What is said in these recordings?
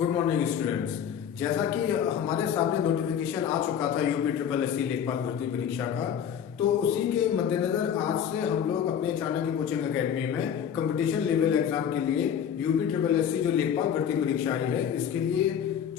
Good morning students. जैसा कि हमारे सामने नोटिफिकेशन आ चुका था यूपी ट्रिपल एस सी लेखपाल भर्ती परीक्षा का, तो उसी के मद्देनजर आज से हम लोग अपने चाणक्य कोचिंग एकेडमी में कंपटीशन लेवल एग्जाम के लिए यूपी ट्रिपल एस सी जो लेखपाल भर्ती परीक्षा आई है, इसके लिए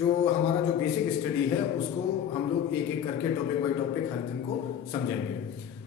जो हमारा जो बेसिक स्टडी है उसको हम लोग एक एक करके टॉपिक बाई टॉपिक हर दिन को समझेंगे।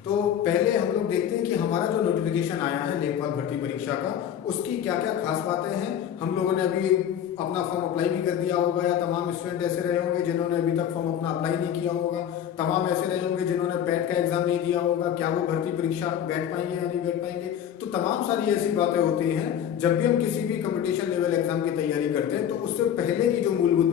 तो पहले हम लोग देखते हैं कि हमारा जो नोटिफिकेशन आया है लेखपाल भर्ती परीक्षा का, उसकी क्या क्या खास बातें हैं। हम लोगों ने अभी अपना फॉर्म अप्लाई भी कर दिया होगा, या तमाम स्टूडेंट ऐसे रहे होंगे जिन्होंने अभी तक फॉर्म अपना अप्लाई नहीं किया होगा, तमाम ऐसे रहे होंगे जिन्होंने पेट का एग्जाम नहीं दिया होगा, क्या वो भर्ती परीक्षा बैठ पाएंगे या नहीं बैठ पाएंगे। तो तमाम सारी ऐसी बातें होती हैं जब भी हम किसी भी कंपटीशन लेवल एग्जाम की तैयारी करते हैं, तो उससे पहले की जो मूलभूत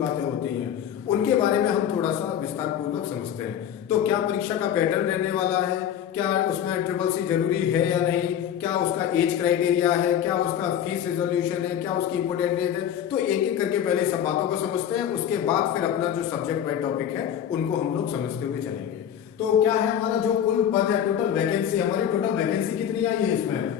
बातें होती हैं उनके बारे में हम थोड़ा सा विस्तार पूर्वक समझते हैं। तो क्या परीक्षा का पैटर्न रहने वाला है, क्या उसमें ट्रिपल सी जरूरी है या नहीं, क्या उसका एज क्राइटेरिया है, क्या उसका फीस रिजोल्यूशन है, क्या उसकी इंपोर्टेंट डेट है। तो एक एक करके पहले सब बातों को समझते हैं, उसके बाद फिर अपना जो सब्जेक्ट बाय टॉपिक है उनको हम लोग समझते हुए चलेंगे। तो क्या है हमारा जो कुल पद है, टोटल वैकेंसी, हमारी टोटल वैकेंसी कितनी आई है इसमें?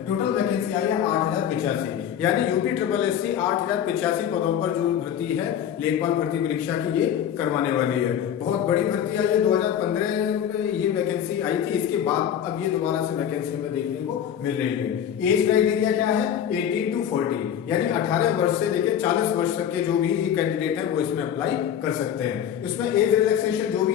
टोटल वैकेंसी आई है 8085, यानी यूपी ट्रिपल एस सी 8085 पदों पर जो भर्ती है लेखपाल भर्ती परीक्षा की ये करवाने वाली है। बहुत बड़ी भर्ती आई है, 2015 में ये वैकेंसी आई थी, इसके बाद अब ये दोबारा से वैकेंसी हमें देखने को मिल रही है। एज क्राइटेरिया क्या है? 18 to 40, यानी 18 वर्ष से लेकर 40 वर्ष तक के जो भी कैंडिडेट है वो इसमें अप्लाई कर सकते हैं। इसमें एज रिलैक्सेशन जो भी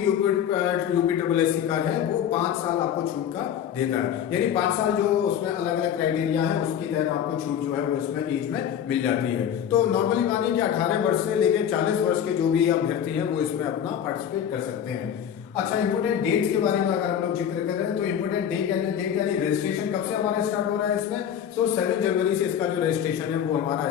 यूपी ट्रिपल एस सी का है वो 5 साल आपको छूट का देता है, यानी 5 साल जो उसमें अलग अलग क्राइटेरिया है उसकी तहत आपको छूट जो है वो इसमें एज में मिल जाती है। तो नॉर्मली मानिए कि 18 वर्ष से लेकर 40 वर्ष के जो भी अभ्यर्थी हैं वो इसमें अपना पार्टिसिपेट कर सकते हैं। अच्छा, इंपोर्टेंट डेट्स के बारे में अगर हम लोग जिक्र करें तो इंपोर्टेंट डेट यानी रजिस्ट्रेशन कब से हमारा स्टार्ट हो रहा है इसमें? सो 7 जनवरी से इसका जो रजिस्ट्रेशन है वो हमारा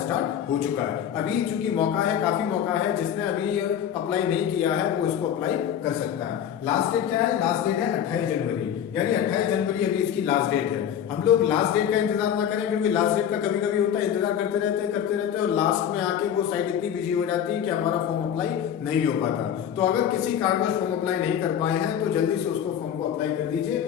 स्टार्ट हो चुका है। अभी चूंकि मौका है, काफी मौका है, जिसने अभी अप्लाई नहीं किया है वो इसको अप्लाई कर सकता है। लास्ट डेट क्या है? लास्ट डेट है 28 जनवरी, यानी 28 जनवरी अभी इसकी लास्ट डेट है। हम लोग लास्ट डेट का इंतजार ना करें, क्योंकि लास्ट डेट का कभी कभी होता है इंतजार करते रहते हैं और लास्ट में आके वो साइट इतनी बिजी हो जाती है कि हमारा फॉर्म अप्लाई नहीं हो पाता। तो अगर किसी कारणवश फॉर्म अप्लाई नहीं कर पाए हैं तो जल्दी से उसको फॉर्म को अप्लाई कर दीजिए।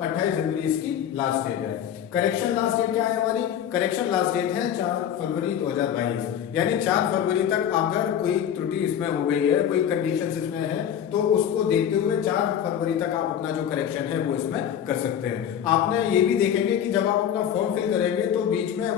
28 जनवरी इसकी लास्ट डेट है। करेक्शन लास्ट डेट क्या है हमारी? करेक्शन लास्ट डेट है 4 फरवरी 2022, यानी 4 फरवरी तक अगर कोई त्रुटि इसमें हो गई है, कोई कंडीशन इसमें है, तो उसको देखते हुए 4 फरवरी तक आप अपना जो करेक्शन है वो इसमें कर सकते हैं। आपने ये भी देखेंगे कि जब आप अपना फॉर्म फिल करेंगे तो बीच में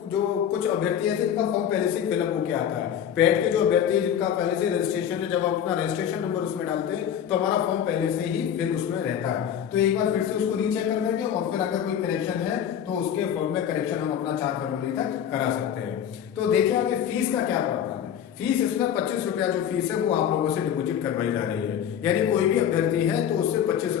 जो कुछ अभ्यर्थी है जिनका फॉर्म पहले से फिलअप होके आता है, पेट के जो अभ्यर्थी है जिनका पहले से रजिस्ट्रेशन है, जब आप अपना रजिस्ट्रेशन नंबर उसमें डालते हैं तो हमारा फॉर्म पहले से ही फिल उसमें रहता है। तो एक बार फिर से उसको रीचेक कर देंगे और फिर अगर कोई करेक्शन है तो उसके फॉर्म में करेक्शन हम अपना 4 फरवरी तक करा सकते हैं। तो देखिए आगे फीस का क्या प्रावधान है। फीस इसमें 25 रुपया जो फीस है वो आप लोगों से डिपॉजिट करवाई जा रही है, यानी कोई भी अभ्यर्थी है तो उससे 25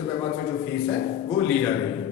रुपए बाद से जो फीस है वो ली जा रही है।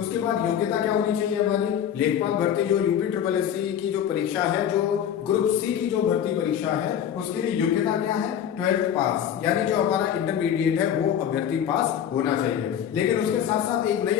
उसके बाद योग्यता क्या होनी चाहिए हमारी? लेखपाल भर्ती जो यूपी ट्रिपल एस सी की जो परीक्षा है, जो ग्रुप सी की जो भर्ती परीक्षा है, उसके लिए योग्यता क्या है? 12th पास, यानी जो हमारा इंटरमीडिएट है वो अभ्यर्थी पास होना चाहिए। लेकिन उसके साथ साथ एक नई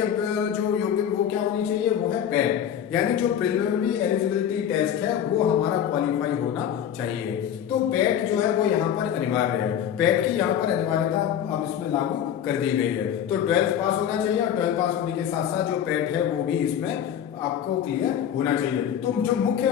जो योग्य वो क्या होनी चाहिए? वो है पैट, यानी जो प्रिलिमिनरी एलिजिबिलिटी टेस्ट है वो हमारा क्वालिफाई होना चाहिए। तो पैट जो है वो यहाँ पर अनिवार्य है, पैट की यहाँ पर अनिवार्यता अब इसमें लागू कर दी गई है। तो 12th पास होना चाहिए और 12th पास होने के साथ साथ जो पैट है वो भी इसमें आपको क्लियर होना चाहिए। तो जो मुख्य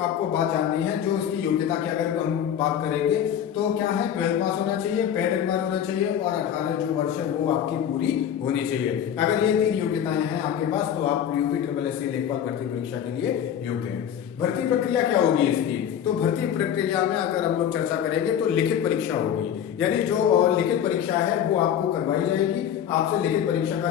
आपको बात जाननी है, जो इसकी योग्यता की अगर हम बात करेंगे तो क्या है? 12th पास होना चाहिए, पैट अनिवार्य होना चाहिए और 18 जो वर्ष है वो आपकी पूरी होनी चाहिए। अगर ये 3 योग्यताएं हैं आपके पास तो आप यूपी ट्रिपल एस सी लेखपाल भर्ती परीक्षा के लिए योग्य हैं। भर्ती प्रक्रिया क्या होगी इसकी? तो भर्ती प्रक्रिया में अगर हम लोग चर्चा करेंगे तो लिखित परीक्षा होगी, यानी जो लिखित परीक्षा है वो आपको करवाई जाएगी। आपसे लिखित परीक्षा का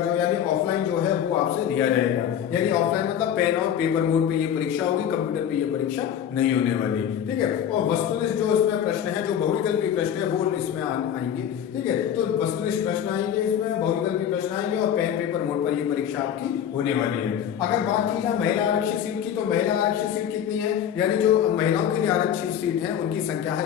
जो यानी ऑफलाइन जो है वो आपसे लिया जाएगा, यानी ऑफलाइन मतलब पेन और पेपर मोड पे ये परीक्षा होगी, कंप्यूटर पे ये परीक्षा नहीं होने वाली, ठीक है। और वस्तुनिष्ठ जो इसमें प्रश्न है, जो बहुविकल्पी प्रश्न है वो इसमें आएंगे, ठीक है। तो वस्तुनिष्ठ प्रश्न आएंगे इसमें, बहुविकल्पी प्रश्न आएंगे और पेन पेपर मोड पर ये परीक्षा आपकी होने वाली है। अगर बात की जाए महिला आरक्षित सीट की, तो महिला आरक्षित सीट कितनी है? यानी जो महिलाओं के लिए आरक्षित सीट है उनकी संख्या है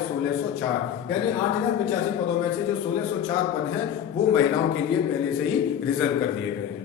1604, यानी 8085 पदों में से जो 1604 पद हैं वो महिलाओं के लिए पहले से ही रिजर्व कर दिए गए हैं।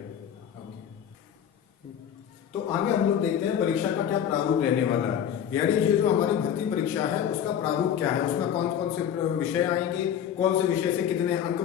तो आगे हम लोग देखते हैं परीक्षा का क्या प्रारूप रहने वाला है, यानी ये जो हमारी भर्ती परीक्षा है उसका प्रारूप क्या है, उसमें कौन कौन से विषय आएंगे, कौन से विषय से कितने अंक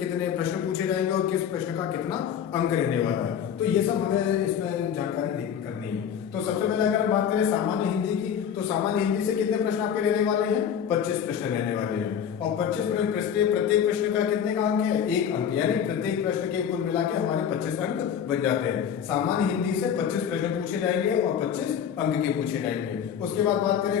कितने प्रश्न पूछे जाएंगे और किस प्रश्न का कितना अंक रहने वाला है। तो ये सब हमें इसमें जानकारी करनी है। तो सबसे पहले अगर हम बात करें सामान्य हिंदी की, तो सामान्य हिंदी से कितने प्रश्न आपके रहने वाले हैं? 25 प्रश्न रहने वाले हैं। और 25 प्रश्न, प्रत्येक प्रश्न का कितने का अंक है? 1 अंक, यानी प्रत्येक प्रश्न के कुल मिला के हमारे 25 अंक बन जाते हैं। सामान्य हिंदी से 25 प्रश्न पूछे जाएंगे और 25 अंक के पूछे जाएंगे। उसके बाद बात करें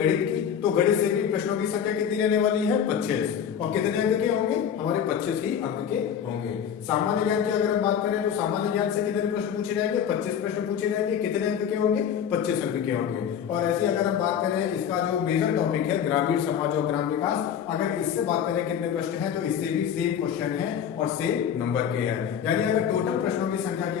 गणित की, तो गणित से भी प्रश्नों की संख्या कितनी रहने वाली है? 25। और कितने अंक के होंगे? हमारे 25 ही अंक के होंगे। सामान्य ज्ञान की अगर हम बात करें तो सामान्य ज्ञान से कितने प्रश्न पूछे जाएंगे? 25 प्रश्न पूछे जाएंगे। कितने अंक के होंगे? 25 अंक के होंगे। और ऐसे अगर हम बात करें इसका जो मेजर टॉपिक है ग्रामीण समाज और ग्राम विकास, अगर इससे बात करें कितने प्रश्न हैं तो इससे भी सेम क्वेश्चन है और सेम नंबर के हैं। यानी अगर टोटल प्रश्नों की संख्या की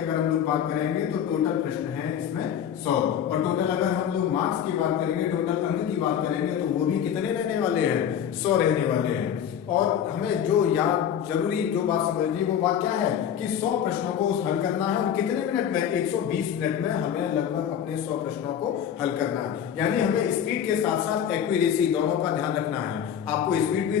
अगर हम लोग बात करेंगे तो टोटल प्रश्न है इसमें 100। और टोटल अगर हम लोग मार्क्स की बात करेंगे, टोटल अंक की बात करेंगे तो वो भी कितने रहने वाले हैं? 100 रहने वाले हैं। और हमें जो याद जरूरी जो बात समझनी वो बात क्या है कि 100 प्रश्नों को हल करना है और कितने मिनट में? 120 मिनट में हमें लगभग अपने 100 प्रश्नों को हल करना है। यानी हमें स्पीड के साथ साथ एक्यूरेसी दोनों का ध्यान रखना है। आपको स्पीड भी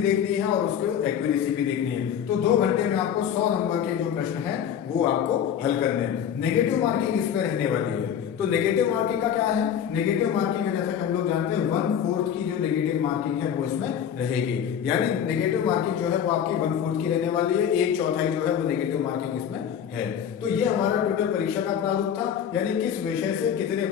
देखनी है और उसको एक्यूरेसी भी देखनी है। तो 2 घंटे में आपको 100 नंबर के जो प्रश्न है वो आपको हल करने हैं। नेगेटिव मार्किंग इसमें रहने वाली है। तो नेगेटिव मार्किंग का क्या है? नेगेटिव मार्किंग है जैसा कि हम लोग जानते हैं 1/4 की जो नेगेटिव मार्किंग है वो इसमें रहेगी। यानी नेगेटिव मार्किंग जो है वो आपकी 1/4 की रहने वाली है। 1/4 जो है वो नेगेटिव मार्किंग इसमें है। तो ये हमारा टोटल परीक्षा का प्रारूप था, यानी किस विषय से कितने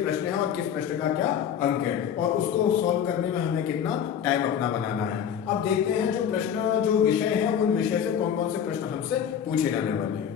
प्रश्न हैं और किस प्रश्न का क्या अंक है और उसको सॉल्व करने में हमें कितना टाइम अपना बनाना है। अब देखते हैं जो प्रश्न जो विषय है उन विषय से कौन कौन से प्रश्न हमसे पूछे जाने वाले हैं।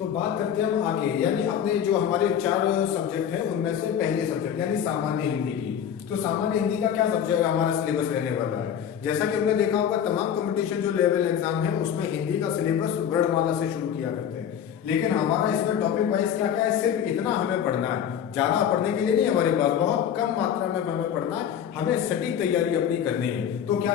तो बात करते हैं हम आगे, यानी अपने जो हमारे 4 सब्जेक्ट हैं उनमें से पहले सब्जेक्ट यानी सामान्य हिंदी की। तो सामान्य हिंदी का क्या सब्जेक्ट हमारा सिलेबस रहने वाला है? जैसा कि हमने देखा होगा तमाम कंपटीशन जो लेवल एग्जाम है उसमें हिंदी का सिलेबस वर्णमाला से शुरू किया करते हैं, लेकिन हमारा इसमें टॉपिक वाइज क्या क्या है? सिर्फ इतना हमें पढ़ना है, ज्यादा पढ़ने के लिए नहीं हमारे पास, बहुत कम मात्रा में हमें पढ़ना है, हमें सटीक तैयारी अपनी करनी है। तो क्या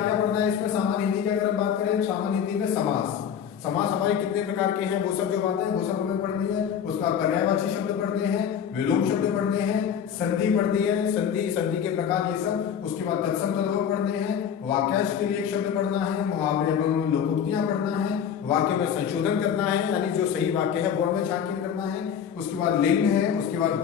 क्या पढ़ना है इसमें? सामान्य हिंदी की अगर हम बात करें, सामान्य हिंदी में समास हमारे कितने प्रकार के हैं वो सब जो बातें हैं वो सब हमें पढ़नी है। उसका पर्यायवाची शब्द पढ़ने हैं, विलोम शब्द पढ़ने हैं, संधि पढ़नी है, संधि के प्रकार ये सब। उसके बाद तत्सम तद्भव पढ़ने हैं, वाक्यांश के लिए एक शब्द पढ़ना है, मुहावरे एवं लोकोक्तियां पढ़ना है, वाक्य में संशोधन करना है यानी जो सही वाक्य है वो हमें छानबीन करना है। उसके बाद लिंग है, उसके बाद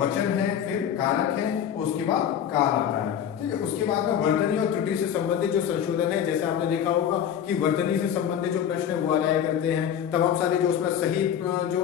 वचन है, फिर कारक है, उसके बाद काल आता है। ठीक है, उसके बाद में वर्तनी और त्रुटि से संबंधित जो संशोधन है, जैसे आपने देखा होगा कि वर्तनी से संबंधित जो प्रश्न है वो आ जाया करते हैं। तमाम सारे जो उसमें सही जो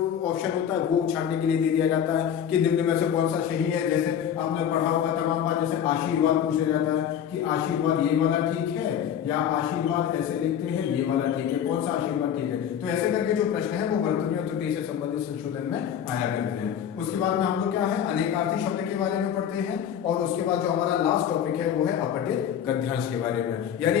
ऑप्शन होता है वो छांटने के लिए दे दिया जाता है कि निम्न में से कौन सा सही है। जैसे आपने पढ़ा होगा तमाम बार, जैसे आशीर्वाद पूछा जाता है कि आशीर्वाद ये वाला ठीक है या आशीर्वाद ऐसे लिखते हैं ये वाला ठीक है, कौन सा आशीर्वाद ठीक है। तो ऐसे करके जो प्रश्न है वो वर्तनी और त्रुटि से संबंधित संशोधन में आया करते हैं। उसके बाद में हम लोग क्या है अनेकार्थी शब्द के बारे में पढ़ते हैं। और उसके बाद जो हमारा लास्ट टॉपिक है वो है अपठित गद्यांश के बारे में, यानी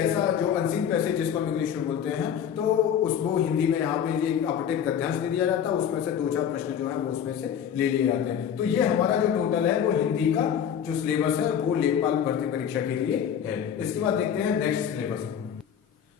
ऐसा जो अनसीन पैसेज जिसको हम इंग्लिश में बोलते हैं, तो उसको हिंदी में यहाँ पे एक अपठित गद्यांश दे दिया जाता है, उसमें से 2-4 प्रश्न जो है वो उसमें से ले लिए जाते हैं। तो ये हमारा जो टोटल है वो हिंदी का जो सिलेबस है वो लेखपाल भर्ती परीक्षा के लिए है। इसके बाद देखते हैं नेक्स्ट सिलेबस।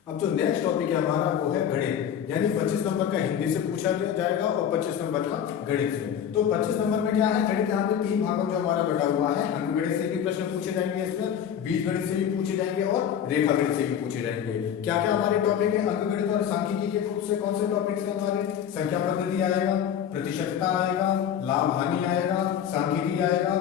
अब जो नेक्स्ट टॉपिक है हमारा वो है गणित, यानी 25 नंबर का हिंदी से पूछा जाएगा और 25 नंबर का गणित से। तो 25 नंबर में क्या है, गणित यहाँ पे 3 भागों जो हमारा बटा हुआ है। अंकगणित से भी प्रश्न पूछे जाएंगे इसमें, बीजगणित से भी पूछे जाएंगे और रेखागणित से भी पूछे जाएंगे। क्या क्या हमारे टॉपिक है अंकगणित और सांख्यिकी के ग्रुप से? कौन से टॉपिक से हमारे? संख्या पद्धति आएगा, प्रतिशतता आएगा, लाभ हानि आएगा, सांख्यिकी आएगा,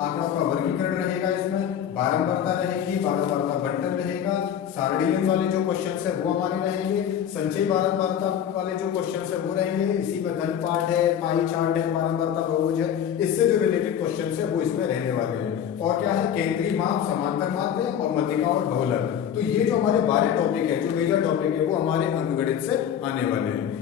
आंकड़ों का वर्गीकरण रहेगा, इसमें बारंबारता रहेगी, बारंबारता बंटन रहेगा, सारणीय वाले जो क्वेश्चन है वो हमारे रहेंगे, संचय बारंबारता वाले जो क्वेश्चन है वो रहेंगे। इसी में धन पाठ है, पाई चार्ट है, बारंबारता बहुभुज है, इससे जो रिलेटेड क्वेश्चन है वो इसमें रहने वाले हैं। और क्या है केंद्रीय माप, समांतर माध्य और मध्यिका और बहुलक। तो ये जो हमारे 12 टॉपिक है, जो मेजर टॉपिक है वो हमारे अंकगणित से आने वाले हैं।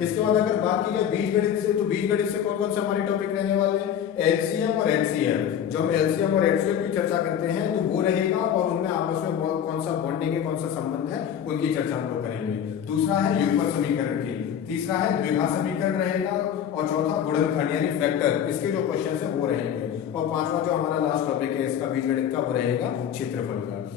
इसके बाद अगर बात की जाए बीजगणित से, तो बीजगणित से कौन कौन से हमारे टॉपिक रहने वाले हैं? एलसीएम और एचसीएफ। जो हम एलसीएम और एचसीएफ की चर्चा करते हैं तो वो रहेगा और उनमें आपस में कौन सा बॉन्डिंग है, कौन सा संबंध है, उनकी चर्चा हम लोग करेंगे। दूसरा है युगपत समीकरण की, तीसरा है द्विघात समीकरण रहेगा और चौथा गुणनखंड यानी फैक्टर, इसके जो क्वेश्चन है वो रहेंगे। और पांचवा जो हमारा लास्ट टॉपिक है इसका बीजगणित का वो रहेगा क्षेत्रफल का।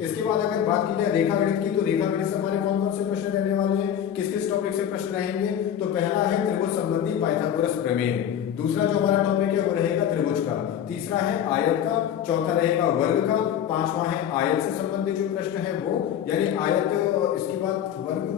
इसके बाद अगर बात की जाए रेखागणित की, तो रेखागणित से हमारे कौन कौन से प्रश्न रहने वाले हैं, किस किस टॉपिक से प्रश्न रहेंगे? तो पहला है त्रिभुज संबंधी पाइथागोरस प्रमेय, दूसरा जो हमारा टॉपिक है वो रहेगा त्रिभुज का, तीसरा है आयत का, चौथा रहेगा वर्ग का, पांचवा है आयत से संबंधित जो प्रश्न है वो, यानी आयत, इसके बाद वर्ग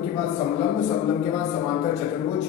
के बाद समलंब, समलंब के बाद समांतर चतुर्भुज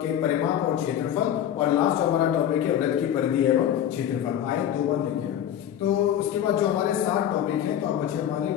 के परिमाप और क्षेत्रफल, और लास्ट हमारा टॉपिक है वृत्त की परिधि एवं क्षेत्रफल। आयत 2 बार लिखे हैं। तो उसके बाद जो हमारे 7 टॉपिक हैं, तो अब बचे हमारे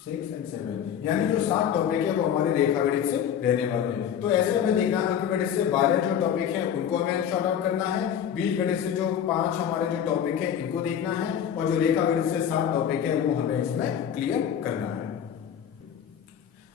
6 और 7, यानी जो 7 टॉपिक है वो हमारे रेखागणित से रहने वाले हैं। तो ऐसे हमें देखना है अंकगणित से 12 जो टॉपिक हैं उनको हमें शॉर्ट आउट करना है, बीजगणित से जो 5 हमारे जो टॉपिक हैं इनको देखना है, और जो रेखागणित से 7 टॉपिक है वो हमें इसमें क्लियर करना है।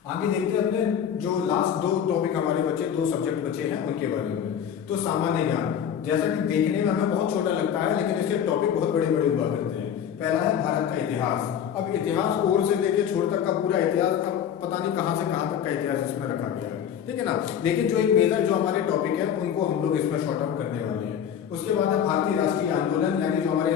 आगे देखते हैं अपने जो लास्ट 2 टॉपिक हमारे बचे, 2 सब्जेक्ट बचे हैं उनके बारे में। तो सामान्य ज्ञान, जैसा कि देखने में हमें बहुत छोटा लगता है लेकिन इसके टॉपिक बहुत बड़े बड़े हुआ करते हैं। पहला है भारत का इतिहास। अब इतिहास ओर से लेके छोर तक का पूरा इतिहास, अब पता नहीं कहां से कहां तक का इतिहास इसमें रखा गया है, ठीक है ना। लेकिन जो एक मेजर जो हमारे टॉपिक है उनको हम लोग इसमें शॉर्ट आउट करने वाले हैं। उसके बाद है भारतीय राष्ट्रीय आंदोलन, यानी जो हमारे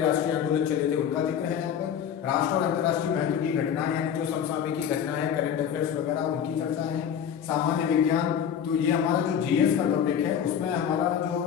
राष्ट्रीय आंदोलन चले थे उनका जिक्र है यहाँ पर। राष्ट्र और अंतर्राष्ट्रीय महत्व की घटनाएं, यानी जो समसामयिक घटना है, करंट अफेयर्स वगैरह, उनकी चर्चा है। सामान्य विज्ञान, तो ये हमारा जो जीएस का टॉपिक है उसमें हमारा जो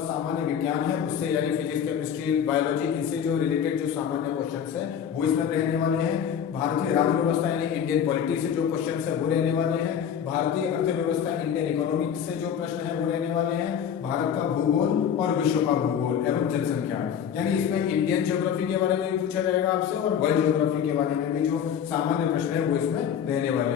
सामान्य विज्ञान है उससे, यानी फिजिक्स, केमिस्ट्री, बायोलॉजी, इनसे जो रिलेटेड जो सामान्य क्वेश्चंस है वो इसमें रहने वाले हैं। भारतीय राज्य व्यवस्था यानी इंडियन पॉलिटी से जो क्वेश्चंस है वो रहने वाले हैं। भारतीय अर्थव्यवस्था, इंडियन इकोनॉमिक्स से जो प्रश्न है वो रहने वाले हैं। भारत का भूगोल और विश्व का भूगोल एवं जनसंख्या, यानी इसमें इंडियन ज्योग्राफी के बारे में भी पूछा जाएगा आपसे, और वर्ल्ड ज्योग्राफी के बारे में भी जो सामान्य प्रश्न है वो इसमें रहने वाले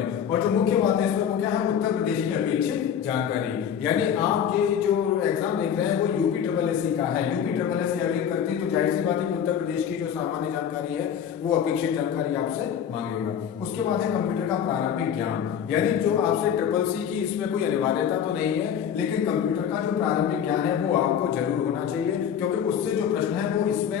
हैं। और जो मुख्य बात है इसमें वो क्या है, उत्तर प्रदेश की अपेक्षित जानकारी, यानी आप ये जो एग्जाम देख रहे हैं वो यूपी ट्रिपल एससी का है। यूपी ट्रिपल एससी अगर करती तो जाहिर सी बात है कि उत्तर प्रदेश की जो सामान्य जानकारी है वो अपेक्षित जानकारी आपसे मांगेगा। उसके बाद है कंप्यूटर का प्रारंभिक ज्ञान, यानी जो आपसे ट्रिपल सी की इसमें कोई अनिवार्यता तो नहीं है लेकिन कंप्यूटर का जो प्रारंभिक ज्ञान है वो आपको जरूर होना चाहिए, क्योंकि उससे जो प्रश्न है वो इसमें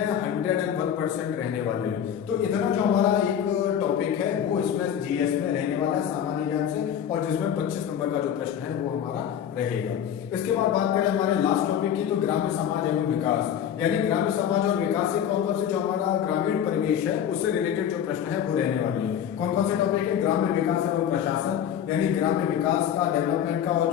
101% रहने वाले हैं। तो इतना जो हमारा एक टॉपिक है वो इसमें जीएस में रहने वाला है सामान्य ज्ञान से, और जिसमें 25 नंबर का जो प्रश्न है वो हमारा रहेगा। इसके बाद बात करें हमारे लास्ट टॉपिक की, तो ग्राम्य समाज एवं विकास, यानी ग्राम्य समाज और विकास से कौन कौन से जो हमारा ग्रामीण परिवेश है उससे रिलेटेड जो प्रश्न है वो रहने वाले हैं। कौन कौन से टॉपिक है, ग्राम्य विकास एवं प्रशासन, यानी ग्राम्य विकास का, डेवलपमेंट का और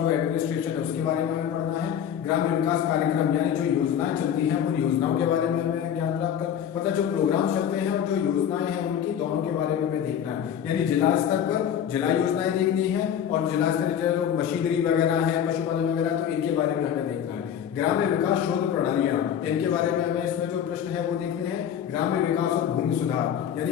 जो एडमिनिस्ट्रेशन है उसके बारे में हमें पढ़ना है। ग्राम्य विकास कार्यक्रम, यानी जो योजनाएं चलती हैं उन योजनाओं के बारे में हमें ज्ञान प्राप्त कर, मतलब जो प्रोग्राम चलते हैं और जो योजनाएं हैं उनकी दोनों के बारे में हमें देखना है, यानी जिला स्तर पर जिला योजनाएं देखनी है और जिला स्तर जो मशीनरी वगैरह है, पशुपालन वगैरह, तो इनके बारे में हमें देखना है। ग्राम्य विकास शोध प्रणालियां, इनके बारे में हमें इसमें जो प्रश्न है वो देखने हैं। ग्राम्य विकास और भूमि सुधार, यानी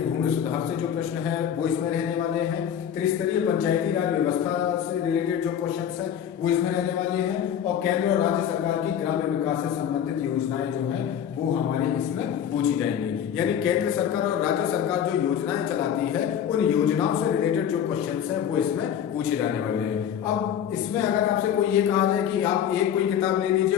भूमि सुधार से जो प्रश्न है वो इसमें रहने वाले हैं। त्रिस्तरीय पंचायती राज व्यवस्था से रिलेटेड जो क्वेश्चंस है वो इसमें रहने वाले हैं। और केंद्र और राज्य सरकार की ग्राम्य विकास से संबंधित योजनाएं जो है वो हमारे इसमें पूछी जाएंगी, यानी केंद्र सरकार और राज्य सरकार जो योजनाएं चलाती है उन योजनाओं से रिलेटेड जो क्वेश्चंस है वो इसमें पूछे जाने वाले हैं। अब इसमें अगर आपसे कोई ये कहा जाए कि आप एक कोई किताब ले लीजिए,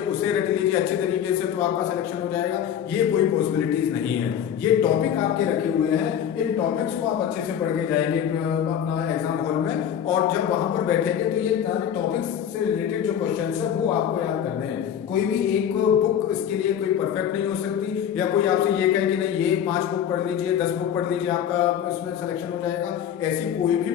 उसे रट लीजिए अच्छे तरीके से तो आपका सिलेक्शन हो जाएगा, ये कोई पॉसिबिलिटीज नहीं है। ये टॉपिक आपके रखे हुए हैं, इन टॉपिक्स को आप अच्छे से पढ़ के जाएंगे अपना एग्जाम हॉल में, और जब वहां पर बैठेंगे तो ये सारे टॉपिक्स से रिलेटेड जो क्वेश्चंस है वो आपको याद करने हैं। कोई भी एक बुक इसके लिए कोई परफेक्ट नहीं हो सकती, या कोई आपसे ये कहे कि नहीं ये 5 बुक पढ़ लीजिए, 10 बुक पढ़ लीजिए आपका इसमें सिलेक्शन हो जाएगा, ऐसी कोई भी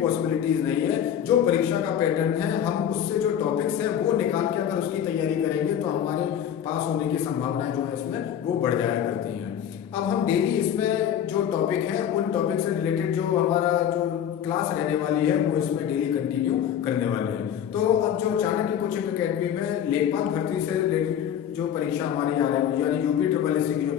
पॉसिबिलिटीज नहीं है। जो परीक्षा का पैटर्न है हम उससे जो टॉपिक्स है वो निकाल के अगर उसकी तैयारी करेंगे तो हमारे पास होने की संभावनाएं जो है इसमें वो बढ़ जाया करती हैं। अब हम डेली इसमें जो टॉपिक है उन टॉपिक से रिलेटेड जो हमारा जो क्लास रहने वाली है वो इसमें डेली कंटिन्यू करने वाले हैं। तो अब जो चाणक्य कोचिंग अकेडमी में लेखपाल भर्ती से रिलेटेड जो परीक्षा हमारी आ रही है, यानी यूपी ट्रिपल एससी की जो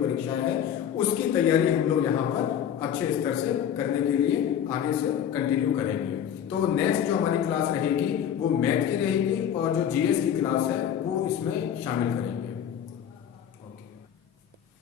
परीक्षा है उसकी तैयारी हम लोग यहाँ पर अच्छे स्तर से करने के लिए आगे से कंटिन्यू करेंगे। तो नेक्स्ट जो हमारी क्लास रहेगी वो मैथ की रहेगी, और जो जीएस की क्लास है वो इसमें शामिल करेंगे।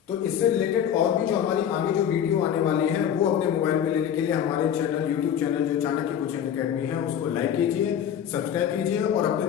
तो इससे रिलेटेड और भी जो हमारी आगे जो वीडियो आने वाली है वो अपने मोबाइल पे लेने के लिए हमारे चैनल, यूट्यूब चैनल जो चाणक्य कोचिंग अकेडमी है उसको लाइक कीजिए, सब्सक्राइब कीजिए और अपने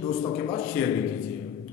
दोस्तों के पास शेयर भी कीजिए।